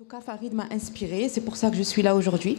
En tout cas, Farid m'a inspirée, c'est pour ça que je suis là aujourd'hui.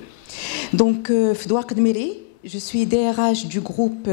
Donc, Fdoua Kadmiri, je suis DRH du groupe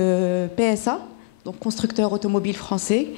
PSA, donc constructeur automobile français,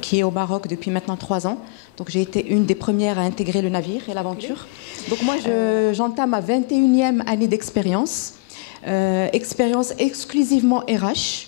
qui est au Maroc depuis maintenant 3 ans. Donc, j'ai été une des premières à intégrer le navire et l'aventure. Donc, moi, j'entame ma 21e année d'expérience, expérience exclusivement RH.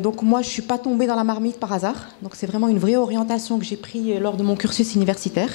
Donc moi, je ne suis pas tombée dans la marmite par hasard. Donc c'est vraiment une vraie orientation que j'ai prise lors de mon cursus universitaire,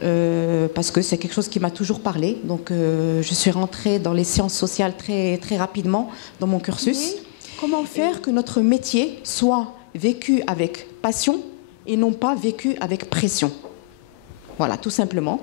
parce que c'est quelque chose qui m'a toujours parlé. Donc je suis rentrée dans les sciences sociales très, très rapidement dans mon cursus. Oui. Comment faire que notre métier soit vécu avec passion et non pas vécu avec pression? Voilà, tout simplement.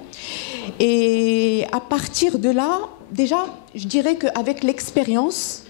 Et à partir de là, déjà, je dirais qu'avec l'expérience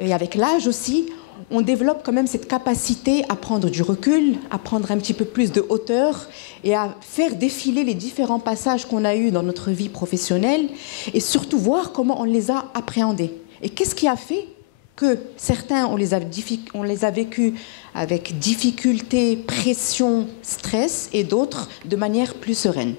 et avec l'âge aussi, on développe quand même cette capacité à prendre du recul, à prendre un petit peu plus de hauteur et à faire défiler les différents passages qu'on a eus dans notre vie professionnelle et surtout voir comment on les a appréhendés. Et qu'est-ce qui a fait que certains, on les a vécus avec difficulté, pression, stress et d'autres de manière plus sereine.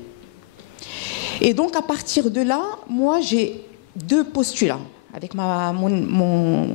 Et donc à partir de là, moi j'ai 2 postulats. Avec mon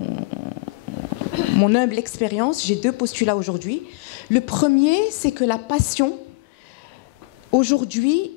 humble expérience, j'ai 2 postulats aujourd'hui. Le premier, c'est que la passion, aujourd'hui,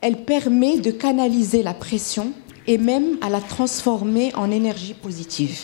elle permet de canaliser la pression et même à la transformer en énergie positive.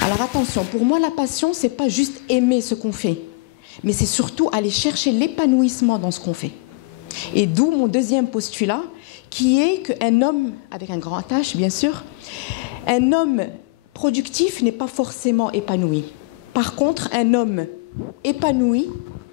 Alors attention, pour moi, la passion, ce n'est pas juste aimer ce qu'on fait, mais c'est surtout aller chercher l'épanouissement dans ce qu'on fait. Et d'où mon deuxième postulat, qui est qu'un homme, avec un grand H, bien sûr, un homme productif n'est pas forcément épanoui. Par contre, un homme épanoui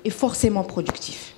est forcément productif.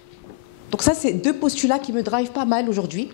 Donc ça, c'est 2 postulats qui me drivent pas mal aujourd'hui.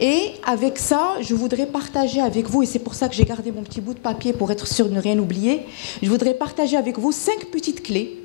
Et avec ça, je voudrais partager avec vous, et c'est pour ça que j'ai gardé mon petit bout de papier pour être sûre de ne rien oublier, je voudrais partager avec vous 5 petites clés.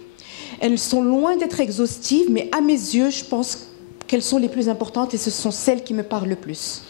Elles sont loin d'être exhaustives, mais à mes yeux, je pense qu'elles sont les plus importantes et ce sont celles qui me parlent le plus.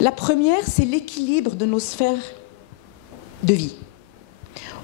La première, c'est l'équilibre de nos sphères de vie.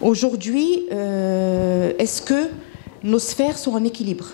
Aujourd'hui, est-ce que nos sphères sont en équilibre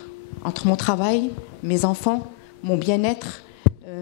entre mon travail, mes enfants, mon bien-être,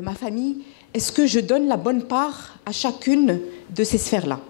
ma famille? Est-ce que je donne la bonne part à chacune de ces sphères-là?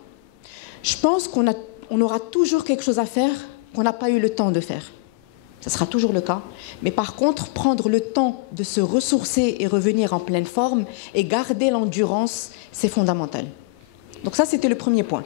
Je pense qu'on aura toujours quelque chose à faire qu'on n'a pas eu le temps de faire. Ça sera toujours le cas. Mais par contre, prendre le temps de se ressourcer et revenir en pleine forme et garder l'endurance, c'est fondamental. Donc ça, c'était le premier point.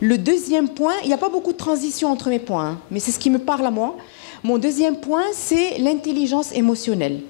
Le deuxième point, il n'y a pas beaucoup de transition entre mes points, hein, mais c'est ce qui me parle à moi. Mon deuxième point, c'est l'intelligence émotionnelle.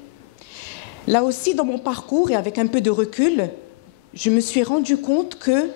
Là aussi, dans mon parcours et avec un peu de recul, je me suis rendu compte que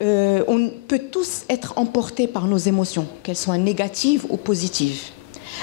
on peut tous être emportés par nos émotions, qu'elles soient négatives ou positives.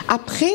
Après,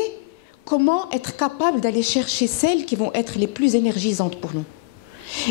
comment être capable d'aller chercher celles qui vont être les plus énergisantes pour nous?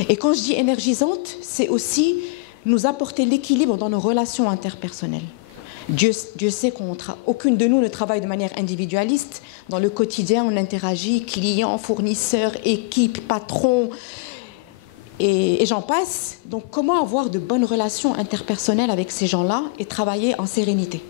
Et quand je dis énergisantes, c'est aussi nous apporter l'équilibre dans nos relations interpersonnelles. Dieu sait qu'aucune de nous ne travaille de manière individualiste. Dans le quotidien, on interagit, clients, fournisseurs, équipe, patron, et j'en passe. Donc comment avoir de bonnes relations interpersonnelles avec ces gens-là et travailler en sérénité?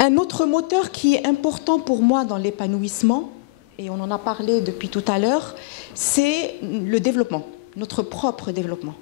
Un autre moteur qui est important pour moi dans l'épanouissement, et on en a parlé depuis tout à l'heure, c'est le développement, notre propre développement.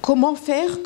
Comment faire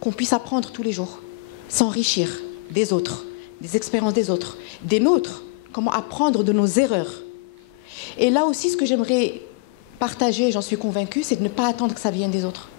qu'on puisse apprendre tous les jours, s'enrichir des autres, des expériences des autres, des nôtres, comment apprendre de nos erreurs. Et là aussi, ce que j'aimerais partager, j'en suis convaincue, c'est de ne pas attendre que ça vienne des autres.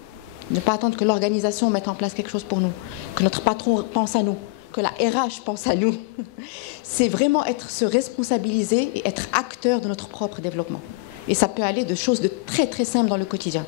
Ne pas attendre que l'organisation mette en place quelque chose pour nous, que notre patron pense à nous, que la RH pense à nous. C'est vraiment se responsabiliser et être acteur de notre propre développement. Et ça peut aller de choses de très très simples dans le quotidien.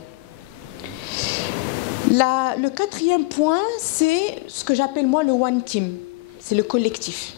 Le 4e point, c'est ce que j'appelle moi le one team, c'est le collectif.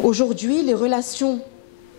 Aujourd'hui, les relations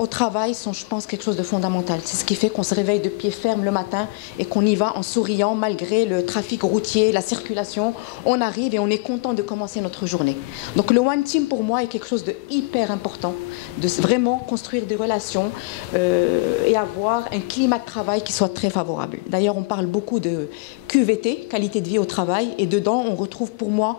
au travail sont, je pense, quelque chose de fondamental. C'est ce qui fait qu'on se réveille de pied ferme le matin et qu'on y va en souriant malgré le trafic routier, la circulation. On arrive et on est content de commencer notre journée. Donc le one team pour moi est quelque chose de hyper important, de vraiment construire des relations et avoir un climat de travail qui soit très favorable. D'ailleurs, on parle beaucoup de QVT, qualité de vie au travail, et dedans, on retrouve pour moi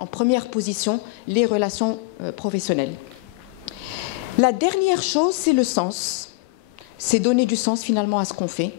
en première position les relations professionnelles. La dernière chose, c'est le sens. c'est donner du sens finalement à ce qu'on fait.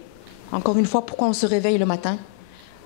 Encore une fois, pourquoi on se réveille le matin?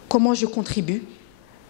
Comment je contribue?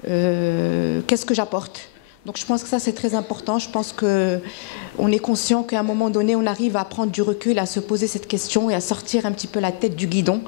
Qu'est-ce que j'apporte? Donc je pense que ça c'est très important. Je pense qu'on est conscient qu'à un moment donné, on arrive à prendre du recul, à se poser cette question et à sortir un petit peu la tête du guidon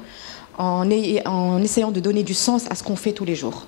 en essayant de donner du sens à ce qu'on fait tous les jours.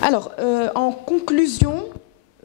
Alors, en conclusion,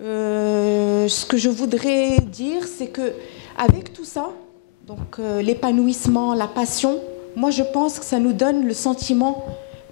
ce que je voudrais dire, c'est qu'avec tout ça, donc l'épanouissement, la passion, moi je pense que ça nous donne le sentiment,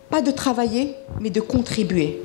pas de travailler, mais de contribuer.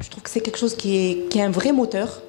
Je trouve que c'est quelque chose qui est un vrai moteur.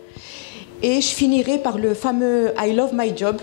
Et je finirai par le fameux I love my job,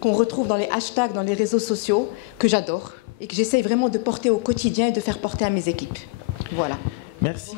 qu'on retrouve dans les hashtags, dans les réseaux sociaux, que j'adore et que j'essaye vraiment de porter au quotidien et de faire porter à mes équipes. Voilà. Merci.